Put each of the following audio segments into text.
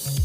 Hello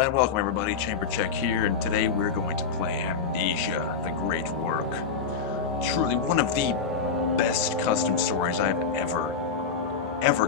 and welcome everybody, Chamber Check here, and today we're going to play Amnesia, the Great Work. Truly one of the best custom stories I've ever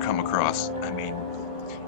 come across. I mean,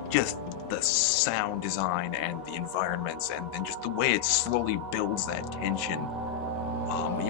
just the sound design and the environments and then just the way it slowly builds that tension,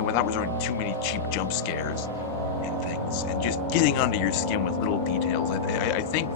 without resorting to too many cheap jump scares and things, and just getting under your skin with little details. I think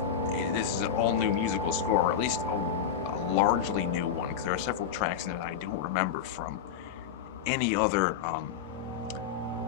this is an all-new musical score, or at least a largely new one, because there are several tracks in it I don't remember from any other,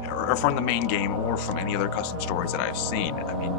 or from the main game, or from any other custom stories that I've seen. I mean,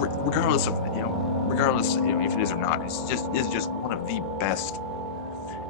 regardless of, if it is or not, it's just one of the best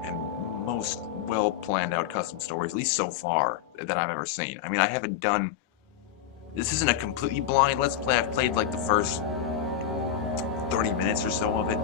and most well planned out custom stories, at least so far, that I've ever seen. I mean, I haven't done, this isn't a completely blind Let's Play. I've played like the first 30 minutes or so of it,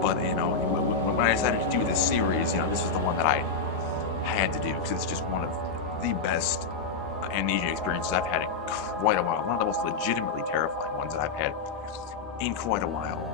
but when I decided to do this series, this was the one that I had to do, because it's just one of the best Amnesia experiences I've had in quite a while. One of the most legitimately terrifying ones that I've had in quite a while.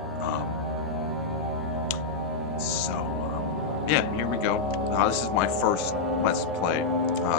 Yeah, here we go. This is my first Let's Play,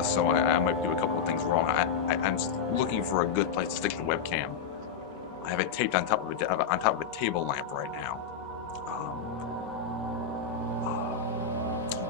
so I might do a couple of things wrong. I'm looking for a good place to stick the webcam. I have it taped on top of a table lamp right now.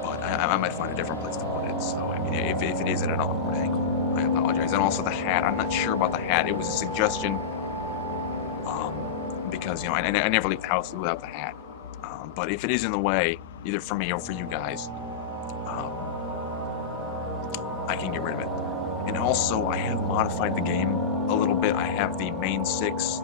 But I might find a different place to put it. So, I mean, if it is at an awkward angle, I apologize. And also the hat, I'm not sure about the hat. It was a suggestion, because, I never leave the house without the hat. But if it is in the way, either for me or for you guys, I can get rid of it. And also, I have modified the game a little bit. I have the the-mane-six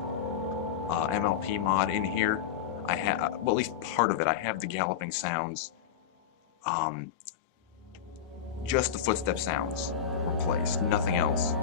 MLP mod in here. I have, well, at least part of it. I have the galloping sounds, just the footstep sounds replaced, nothing else.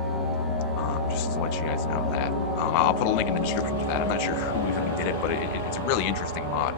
Just to let you guys know that. I'll put a link in the description to that. I'm not sure who even did it, but it's a really interesting mod.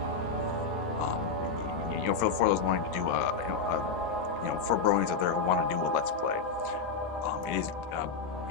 For those wanting to do for bronies out there who want to do a Let's Play, it is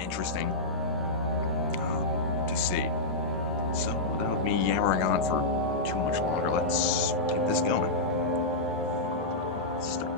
interesting to see. So without me yammering on for too much longer, let's get this going. Start.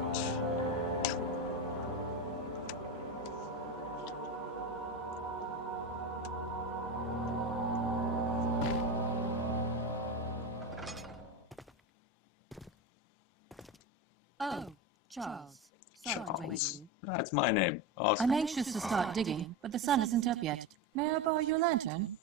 Oh, Charles. Sorry to wake you. That's my name. Awesome. I'm anxious to start digging, but the sun isn't up yet. May I borrow your lantern?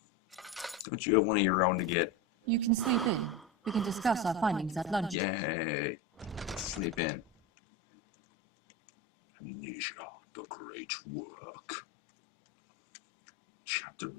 Don't you have one of your own to get? You can sleep in. We can discuss our findings at lunch. Yay. Sleep in. Amnesia, the Great Work. Chapter 1.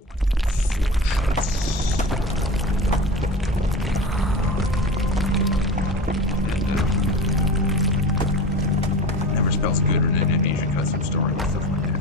Never spells good in an Amnesia custom story with stuff like that.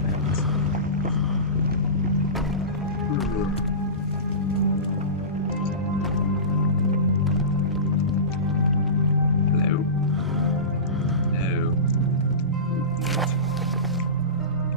Hello. No.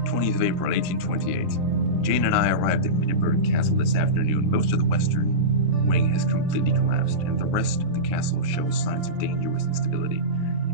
20th of April, 1828. Jane and I arrived at Minneberg Castle this afternoon. Most of the western wing has completely collapsed, and the rest of the castle shows signs of dangerous instability.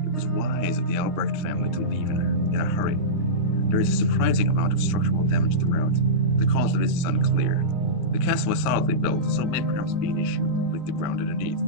It was wise of the Albrecht family to leave in a hurry. There is a surprising amount of structural damage throughout. The cause of this is unclear. The castle is solidly built, so it may perhaps be an issue with the ground underneath.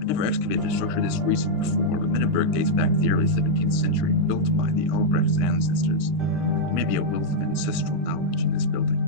I never excavated a structure this recent before, but Minneberg dates back to the early 17th century, built by the Albrecht's ancestors. There may be a wealth of ancestral knowledge in this building.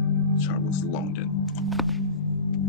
Charles Longden.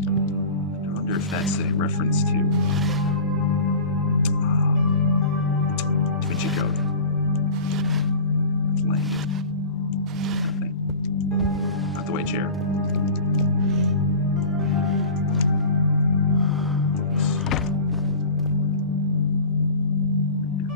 I wonder if that's a reference to Da Vinci Code. That's Langdon. Nothing. Not the way chair.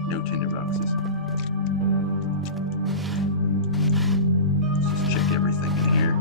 No tinder boxes. Let's just check everything in here.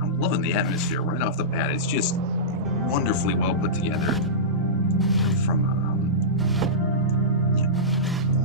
I'm loving the atmosphere right off the bat. It's just wonderfully well put together. From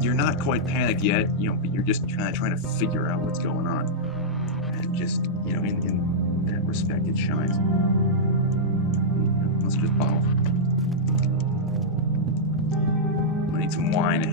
you're not quite panicked yet, but you're just kind of trying to figure out what's going on, and just in that respect, it shines. Let's just bottle. I need some wine.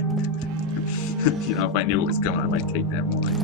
If I knew what was coming, I might take that wine.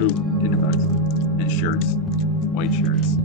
Ooh, $10 and shirts, white shirts.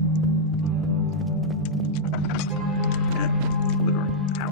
Yeah, the door. Ow.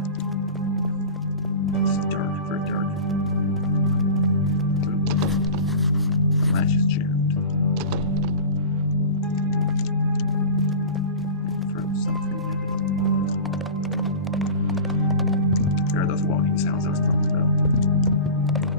It's dark, very dark. Ooh. The latch is jammed. Throw something in. There are those walking sounds I was talking about.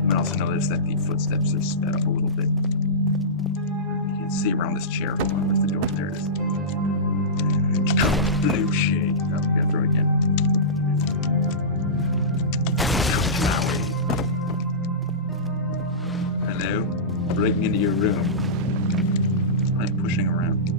You might also notice that the footsteps are sped up a little bit. You can see around this chair. Hold on, where's the door? There it is. Blue shade. Oh, we gotta throw it again. Hello? Breaking into your room. I'm pushing around.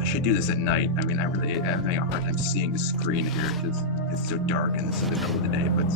I should do this at night. I mean, I'm having a hard time seeing the screen here because it's so dark and this is the middle of the day, but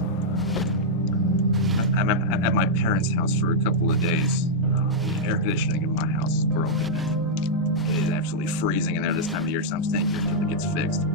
I'm at my parents' house for a couple of days. The air conditioning in my house is broken. It is absolutely freezing in there this time of year, so I'm staying here until it gets fixed.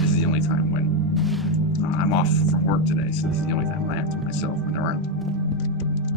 This is the only time when I'm off from work today, so this is the only time I have to myself when there aren't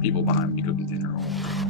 people behind me cooking dinner or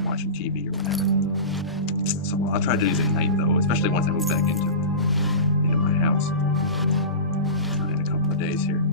watching TV or whatever. So I'll try to do these at night though, especially once I move back into my house. In a couple of days here.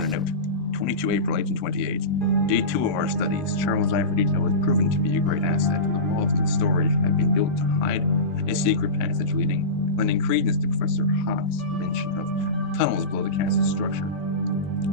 A note. 22 April 1828. Day 2 of our studies. Charles' eye for detail has proven to be a great asset. The walls of the storage have been built to hide a secret passage lending credence to Professor Hock's mention of tunnels below the castle's structure.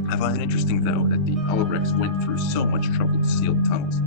I find it interesting, though, that the Albrechts went through so much trouble to seal the tunnels.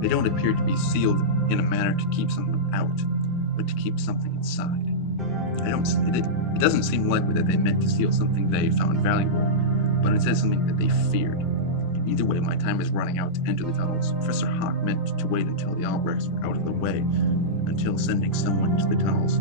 They don't appear to be sealed in a manner to keep something out, but to keep something inside. It doesn't seem likely that they meant to seal something they found valuable, but it says something that they feared. Either way, my time is running out to enter the tunnels. Professor Hock meant to wait until the Albrechts were out of the way, until sending someone into the tunnels.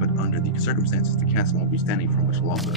But under the circumstances, the castle won't be standing for much longer.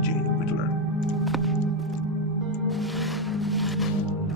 Jane Whittler.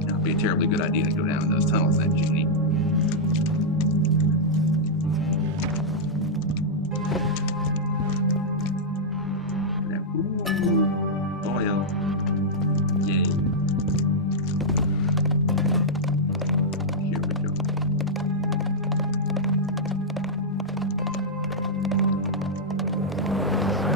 It would be a terribly good idea to go down in those tunnels, then, Jeannie.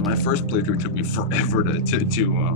My first playthrough took me forever to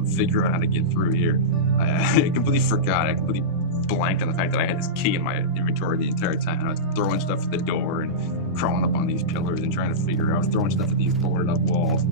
figure out how to get through here. I completely forgot. I completely blanked on the fact that I had this key in my inventory the entire time. And I was throwing stuff at the door and crawling up on these pillars and trying to figure out, throwing stuff at these boarded up walls.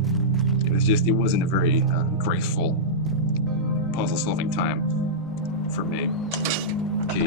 It wasn't a very graceful puzzle-solving time for me. Key,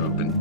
open.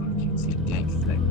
I can't see a dang thing.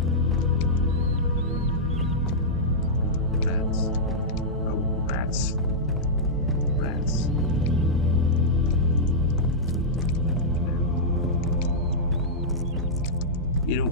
Rats.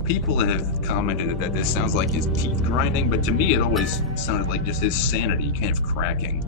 People have commented that this sounds like his teeth grinding, but to me it always sounded like just his sanity kind of cracking.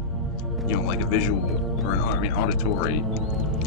Like a visual or an auditory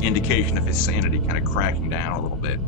indication of his sanity kind of cracking down a little bit.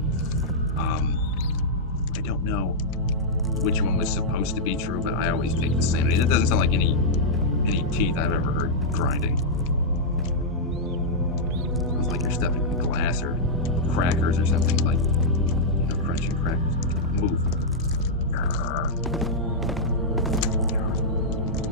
I don't know which one was supposed to be true, but I always take the sanity. That doesn't sound like any teeth I've ever heard grinding. It's like you're stepping on glass or crackers or something, like crunching crackers. Move.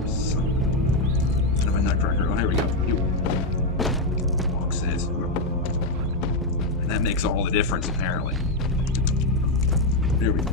Son of a nutcracker. Oh, here we go. Boxes. And that makes all the difference, apparently. There we go.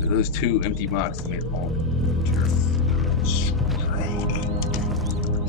Those two empty boxes made all the difference.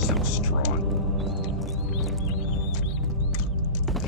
So strong.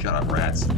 Shut up, rats. And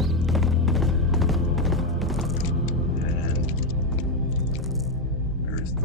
where is the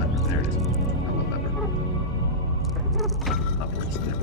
lever? There it is. Hello, lever. Upwards. There.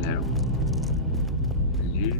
Hello. Hello.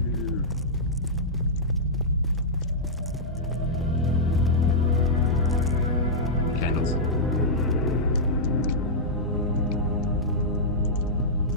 Candles.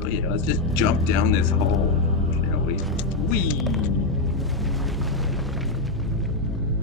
Oh yeah, let's just jump down this hole, shall we? Whee!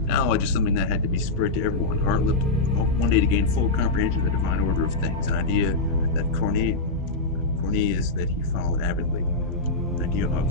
Knowledge is something that had to be spread to everyone. Hart lived one day to gain full comprehension of the divine order of things, an idea that Cornelius that he followed avidly. An idea of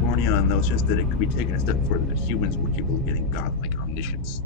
Borneon, though, just that it could be taken a step further, that humans were capable of getting godlike omniscience.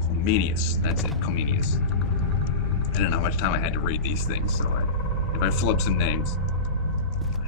Comenius, that's it, Comenius. I didn't know how much time I had to read these things, so if I flub some names,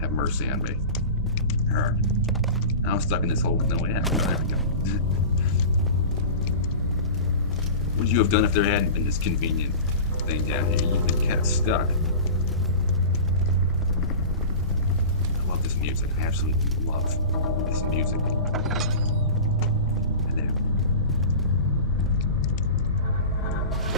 have mercy on me. Alright. Now I'm stuck in this hole with no way out. There we go. What would you have done if there hadn't been this convenient thing down here? You've been kind of stuck. I love this music. I absolutely love this music. Hello.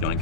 Yoink.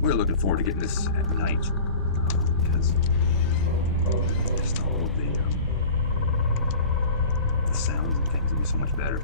We're looking forward to getting this at night because just all of the sounds and things will be so much better.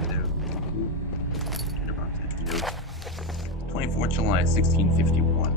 Hello. 24th July 1651.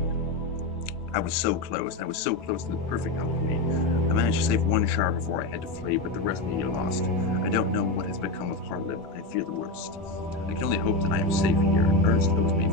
I was so close. I was so close to the perfect alchemy. I managed to save one shard before I had to flee, but the rest may be lost. I don't know what has become of Hartlib. I fear the worst. I can only hope that I am safe here. Ernst owes me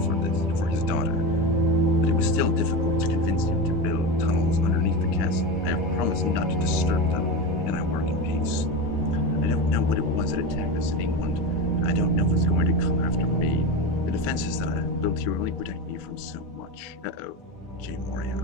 for his daughter. But it was still difficult to convince him to build tunnels underneath the castle. I have promised not to disturb them, and I work in peace. I don't know what it was that attacked us in England. I don't know if it's going to come after me. The defenses that I have built here only protect me from so much. Uh-oh. J. Morio.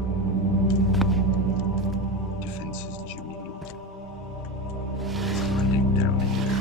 Defenses did you need? Running down here.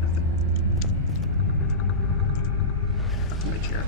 Nothing. Nothing in my chair.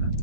Nothing.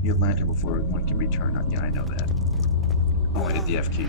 The lantern before one can be turned on. Yeah, I know that. Oh, I hit the F key.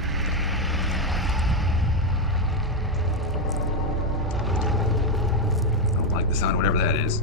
I don't like the sound, whatever that is.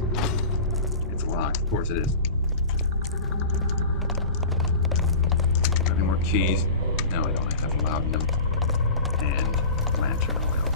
It's locked, of course it is. Any more keys? No, I don't. I have laudanum and lantern oil.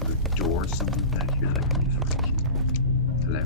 There's a door somewhere back here that I can use for a key. Hello.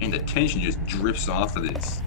And the tension just drips off of this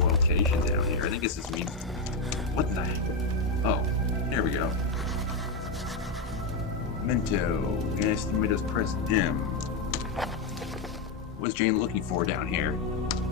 location down here. I think this is me. What the heck? Oh, there we go. Memento. Yes, the Windows press M. What's Jane looking for down here?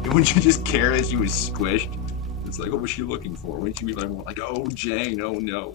Wouldn't you just care that she was squished? It's like, what was she looking for? Wouldn't you be like, oh, Jane, oh no.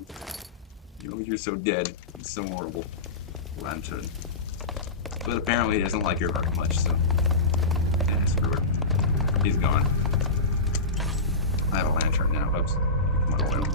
You know, you're so dead. It's so horrible. Lantern. But apparently he doesn't like her very much, so. Yeah, screw it. He's gone. I have a lantern now. Oops. Come on, oil.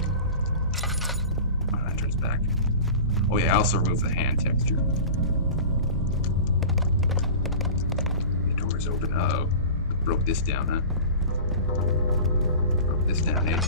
My lantern's back. Oh yeah, I also removed the hand texture. The door's open. Uh-oh. Broke this down, huh? Broke this down, eh?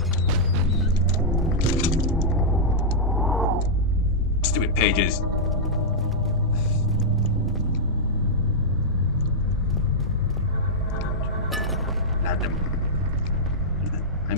Stupid pages.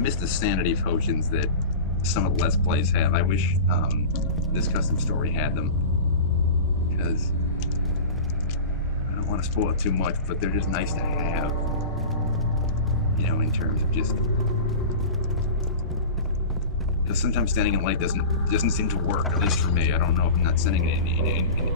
miss the sanity potions that some of the Let's Plays have. I wish this custom story had them, because I don't want to spoil it too much, but they're just nice to have, you know, in terms of just, because sometimes standing in light doesn't seem to work, at least for me. I don't know if I'm not sending in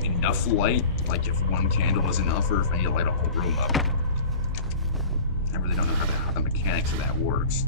enough light, like if one candle is enough, or if I need to light a whole room up. I really don't know how the mechanics of that works,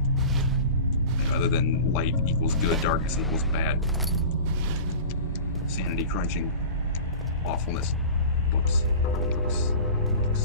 other than light equals good, darkness equals bad. Sanity crunching, awfulness. Books. Books.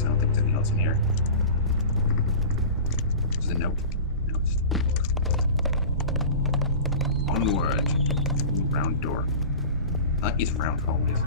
I don't think there's anything else in here. Is it nope? No, it's just a book. Onward. Ooh, round door. I like these round hallways.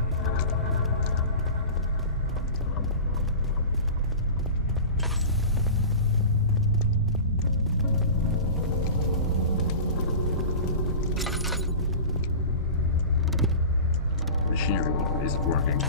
Machinery isn't working.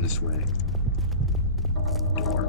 This way. Door.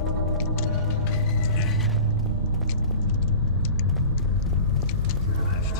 Clear left.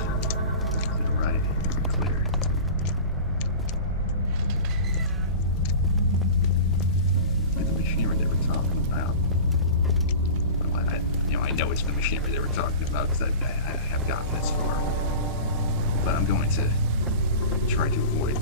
Clear right. Clear. It's the machinery they were talking about. Well, I know it's the machinery they were talking about because I have gotten this far. But I'm going to try to avoid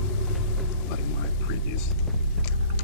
letting my previous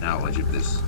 knowledge of this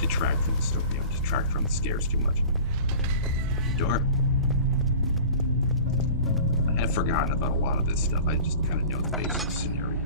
detract from the story, detract from the scares too much. Door. I have forgotten about a lot of this stuff. I just kind of know the basic scenario.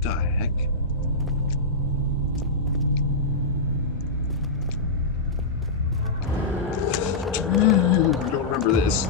The heck? I don't remember this.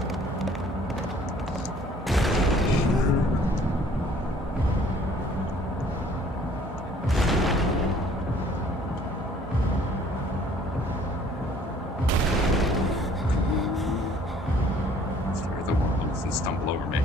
Scare the world and stumble over me.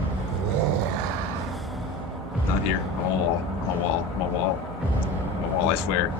Not here. I'm a wall. I'm a wall. I'm a wall. I'm a wall, I swear.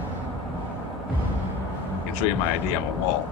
I can show you my ID. I'm a wall.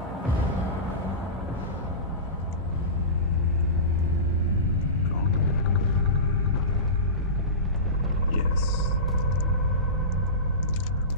Yes.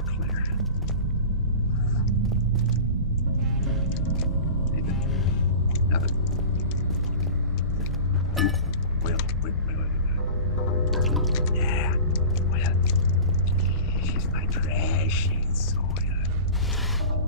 Clear. Nathan. Nothing. Wait. Yeah. Well. She's my precious soil.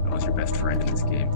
That was your best friend in this game.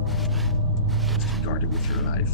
Just guard it with your life.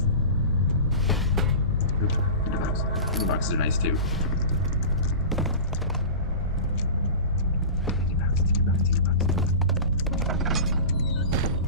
Ooh, the boxes are nice too.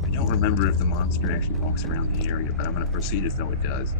I don't remember if the monster actually walks around the area, but I'm going to proceed as though it does.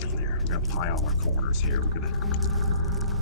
Clear. We're going to pile our corners here. We're going to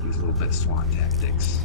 use a little bit of SWAT tactics.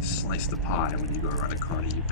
Slice the pie when you go around a corner. You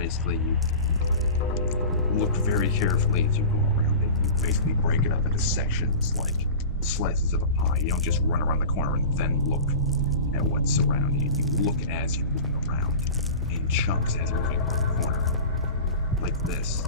look very carefully as you go around it. You basically break it up into sections like slices of a pie. You don't just run around the corner and then look at what's surrounding you. You look as you're moving around in chunks as you're moving around the corner. Like this.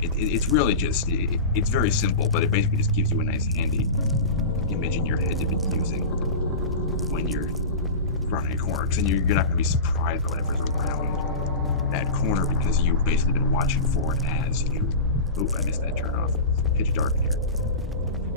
It's really just, it's very simple, but it basically just gives you a nice handy image in your head to be using when you're running a corner, because then you're not going to be surprised by whatever's around that corner, because you've basically been watching for it as you Oop, I missed that turn off. Pitch dark in here.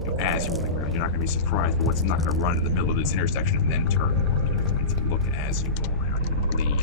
You know, as you're moving around, you're not going to be surprised, but what's not going to run to the middle of this intersection and then turn. You're going to look as you go around and lean.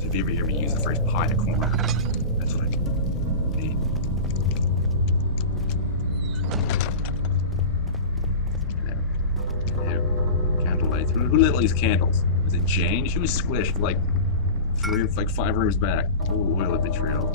So if you ever hear me use the phrase pie to corner, that's what I mean. There. Candle lights. Who lit all these candles? Was it Jane? She was squished like 5 rooms back. Oh, oil of vitriol.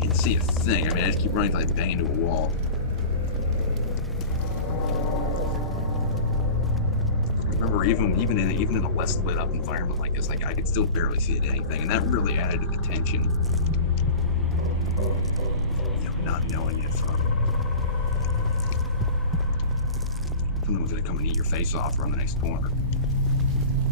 Can't see a thing. I mean, I just keep running until I bang into a wall. I remember even in a less lit up environment like this, like I could still barely see anything, and that really added to the tension. You know, not knowing if someone was gonna come and eat your face off around the next corner.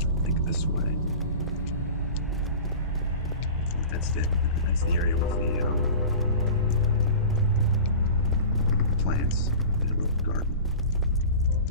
I think this way. That's it. That's the area with the plants. A little garden.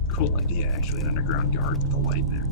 Cool idea, actually, an underground garden with a light there.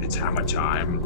It's hammer time.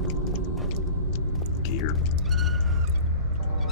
Gear.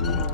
Ooh.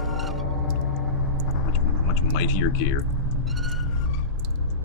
Much mightier gear.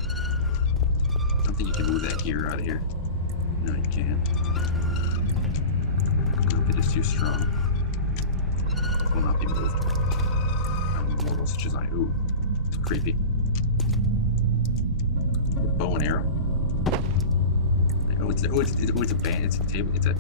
I don't think you can move that gear out of here. No, you can't. No, it is too strong. It will not be moved. Mortal such as I. Ooh, it's creepy. Bow and arrow. It's a band. It's a table. It's a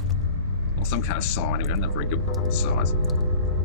some kind of saw. Anyway, I'm not very good with saws.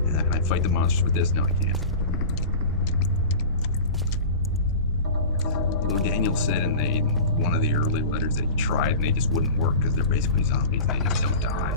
Yeah, can I fight the monsters with this? No, I can't. Although Daniel said in one of the early letters that he tried and they just wouldn't work because they're basically zombies. They just don't die.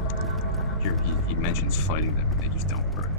Here he mentions fighting them, and they just don't work.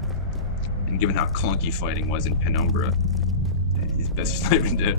And given how clunky fighting was in Penumbra, it's best not even to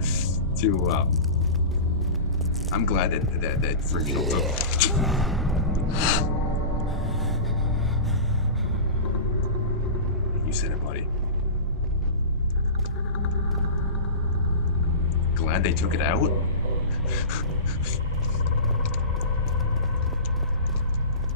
I'm glad that freaking You said it, buddy. Glad they took it out?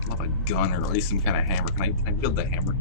Love a gun or at least some kind of hammer. Can I build the hammer?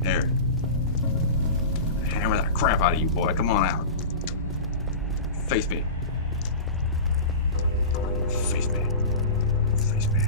There. Hammer that crap out of you, boy. Come on out. Face me. Face me. Face me.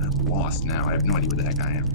I'm lost now. I have no idea where the heck I am.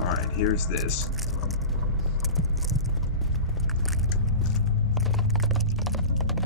Alright, here's this.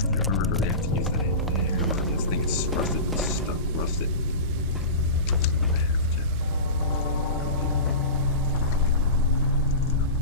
I remember they have to use the hammer. This thing is rusted. This stuff rusted.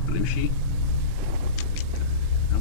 Blue sheet? No?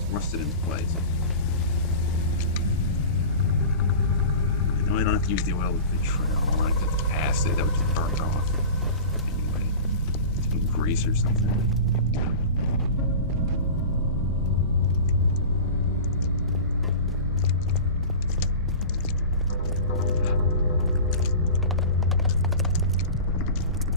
It's rusted into place. No, I don't have to use the oil with vitriol. I like the acid that would just burn off. Anyway, some grease or something.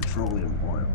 Petroleum oil.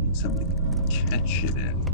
Need something to catch it in.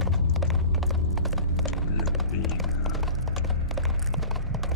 There being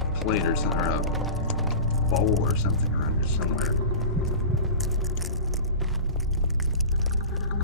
a plate or something, or a bowl or something around here somewhere.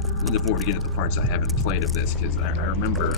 I'm looking forward to getting to the parts I haven't played of this because I remember.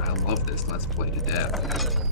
I love this Let's Play to death.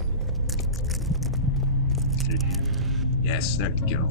Yes, there you go.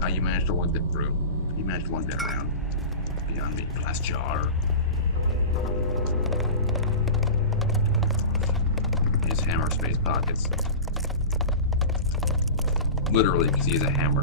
How you managed to lug that through. You managed to lug that around. Beyond me. Glass jar. his hammer space pockets. Literally, because he has a hammer.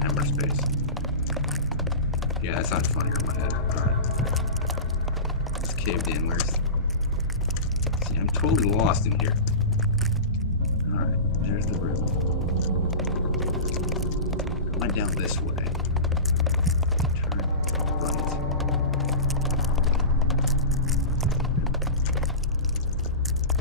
Hammer space. Yeah, that sounds funnier in my head. Alright. It's caved in. Where's... See, I'm totally lost in here. Alright, there's the room. I went down this way. Turn right.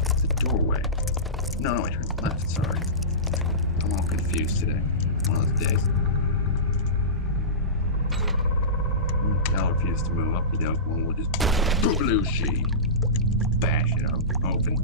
It's a doorway. No, I turned left, sorry. I'm all confused today. One of those days. I'll refuse to move up, you know. Well, we'll just blue sheet. Bash it up. Open.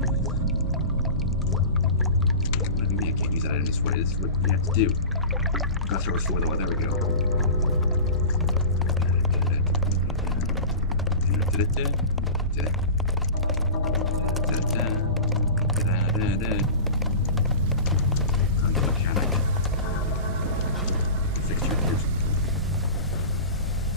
Maybe I can't use that in this way. This is what we have to do. Gotta throw a sword away. There we go.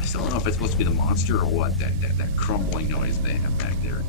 I still don't know if it's supposed to be the monster or what. That crumbling noise they have back there.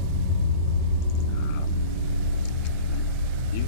Use.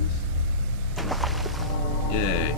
Yay.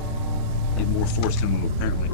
Need more force to move, apparently.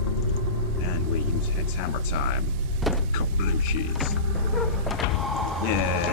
And we use Hex Hammer time. Kabloochies. Yay.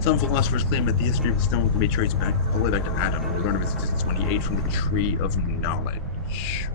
Some philosophers claim that the history of the stone can be traced back all the way back to Adam. We learn of its existence when he ate from the tree of knowledge.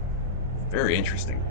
Very interesting.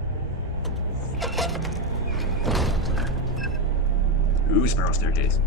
Ooh, spiral staircase.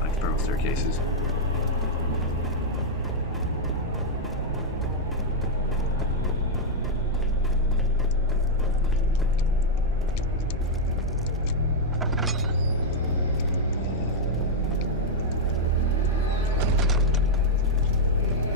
I like spiral staircases.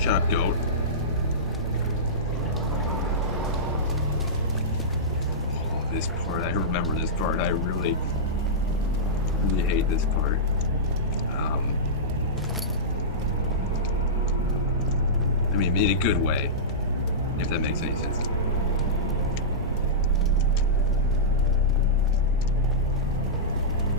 Shut up, goat. Oh, this part. I remember this part. I really hate this part. I mean, in a good way, if that makes any sense.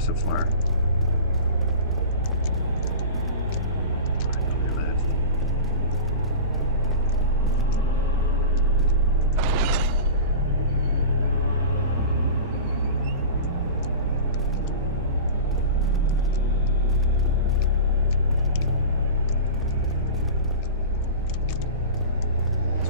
So far.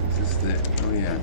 What's this thing? Oh yeah.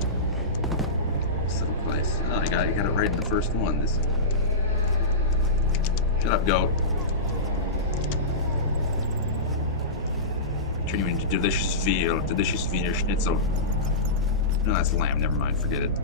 This little place. Oh, I got it right in the first one. This. Shut up, goat. Turn you into delicious Wiener schnitzel. No, that's lamb. Never mind. Forget it. I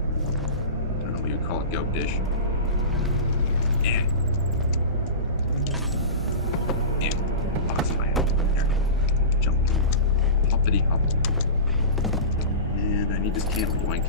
don't know what you call it. Goat dish. Eh. Eh. Oh, that's my head. There. Jump. Hoppity hop. And I need this candle. Yoink.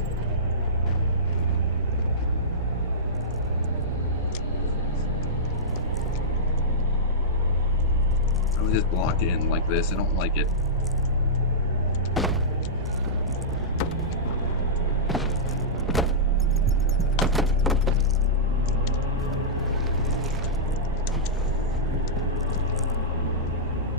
Just block in like this. I don't like it.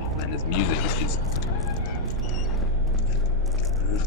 Oh man, this music is just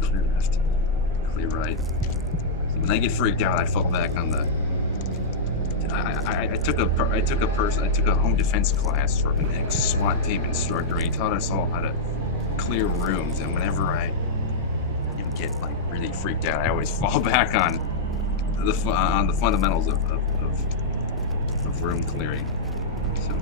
clear left, clear right. See, when I get freaked out, I fall back on the. I took a home defense class from an ex-SWAT team instructor. He taught us all how to clear rooms, and whenever I get like really freaked out. I always fall back on the fundamentals of room clearing. So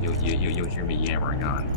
you'll hear me yammering on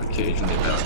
occasionally about.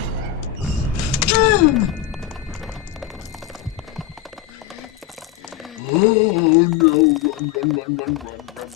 Oh no!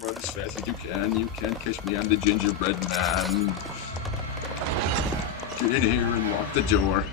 Run as fast as you can. You can't catch me. I'm the gingerbread man. Get in here and lock the door.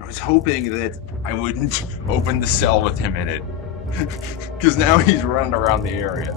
I was hoping that I wouldn't open the cell with him in it. Because now he's running around the area.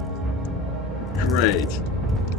Great.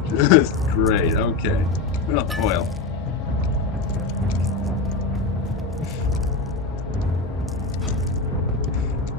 Just great. Okay. Well, oil.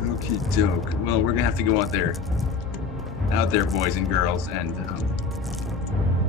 Okie doke. Well, we're gonna have to go out there, boys and girls, and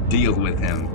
deal with him.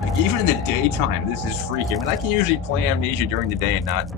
Like, even in the daytime, this is freaky. I mean, I can usually play Amnesia during the day and not,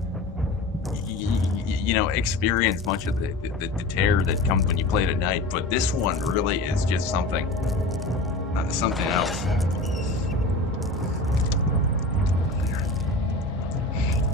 you know, experience much of the terror that comes when you play it at night. But this one really is just something else.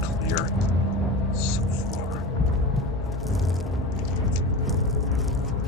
Clear. So far.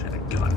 Had a gun.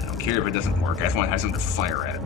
I don't care if it doesn't work. I just want to have something to fire at it.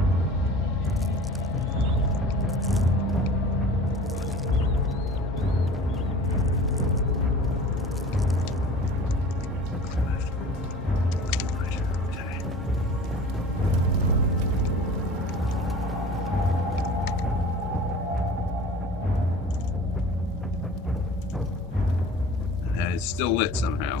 It's still lit somehow.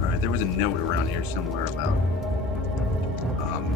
Alright, there was a note around here somewhere about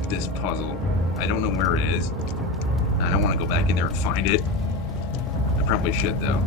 this puzzle. I don't know where it is. I don't want to go back in there and find it. I probably should, though.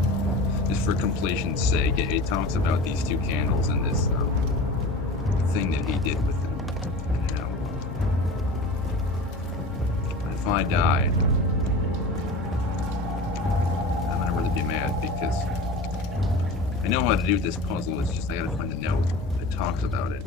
Just for completion's sake. It talks about these two candles and this thing that he did with them. You know. But if I die, I'm gonna really be mad because I know how to do this puzzle, it's just I gotta find the note that talks about it.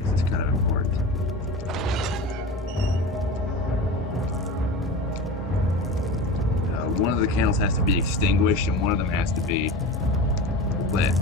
This is kind of important. One of the candles has to be extinguished and one of them has to be lit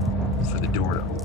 for the door to open.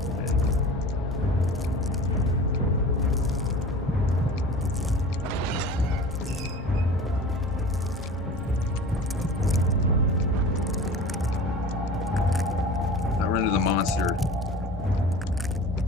Into the monster,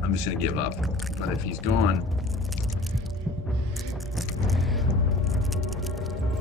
I'm just gonna give up. But if he's gone,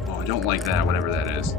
oh, I don't like that, whatever that is.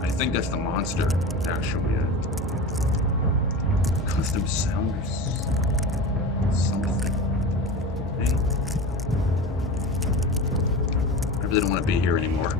I think that's the monster, actually. Custom sound or something. I really don't want to be here anymore.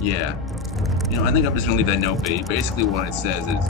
Yeah. You know, I think I'm just gonna leave that note be. Basically, what it says is,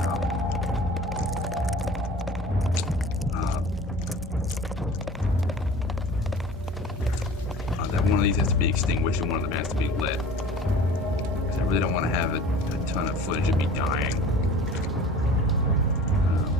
that one of these has to be extinguished and one of them has to be lit. Because I really don't want to have a ton of footage of me dying.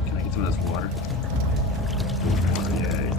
Can I get some of this water? Water, yay.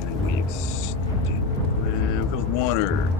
And then we extinguish with water.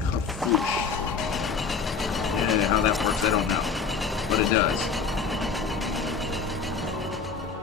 Kafoosh. Yeah, how that works, I don't know. But it does.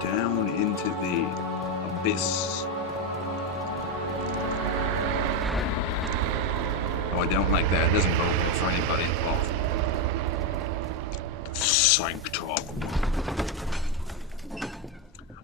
Down into the abyss. Oh, I don't like that. It doesn't bode well for anybody involved. Sanctum.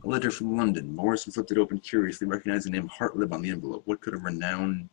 A letter from London. Morrison flipped it open curiously, recognized the name Hartlib on the envelope. What could a renowned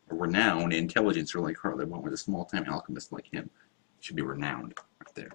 intelligencer like Hartlib want with a small-time alchemist like him? It should be renowned right there.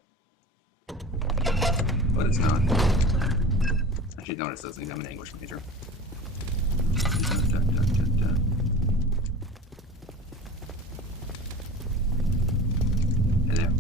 But it's not. I should notice those things. I'm an English major. Hey there.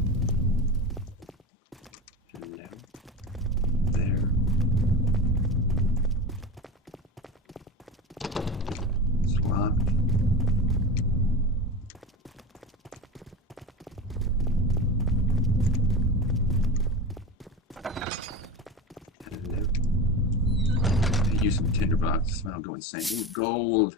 use some tinderbox. I'll go insane. Ooh, gold.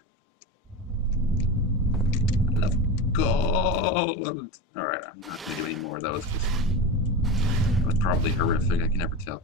I love gold. Alright, I'm not going to do any more of those. That was probably horrific. I can never tell.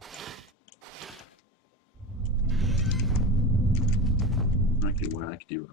Okay, well, I could do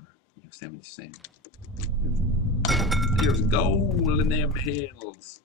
same with the same. There's gold in them hills.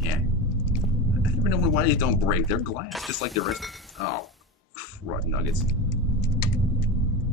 Yeah. I never know why these don't break. They're glass, just like the rest. Oh, crud nuggets.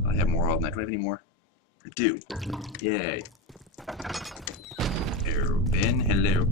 I have more of them. Do I have any more? I do. Yay. Hello, Ben. Hello.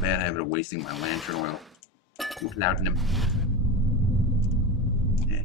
Bad habit of wasting my lantern oil. Ooh, Laudanum. Yeah.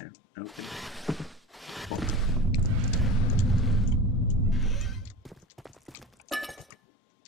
No, okay. Oh.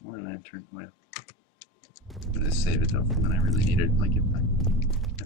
More lantern oil. I'm gonna save it though for when I really need it. Like if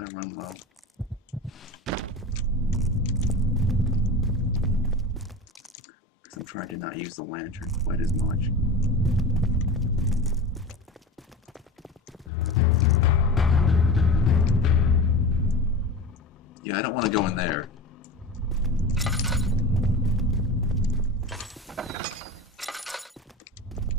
I run low. Because I'm trying to not use the lantern quite as much. Yeah, I don't want to go in there.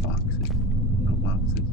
Boxes. No boxes.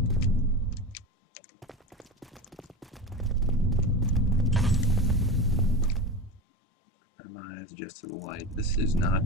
My eyes adjust to the light. This is not...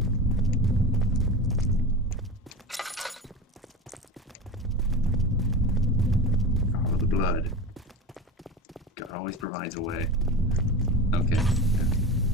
Follow the blood. God always provides a way. Okay, yeah.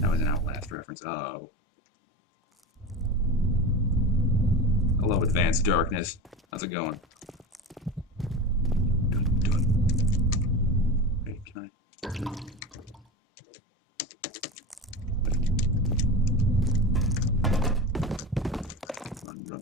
That was an Outlast reference. Oh. Hello, Advanced Darkness. How's it going? Wait, can I? Run.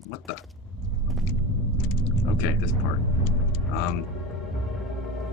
What the? Okay, this part.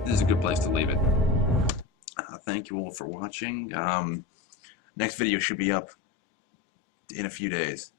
This is a good place to leave it. Thank you all for watching. Next video should be up in a few days.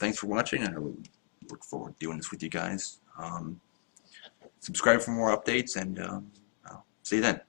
Thanks for watching. I look forward to doing this with you guys. Subscribe for more updates, and I'll see you then.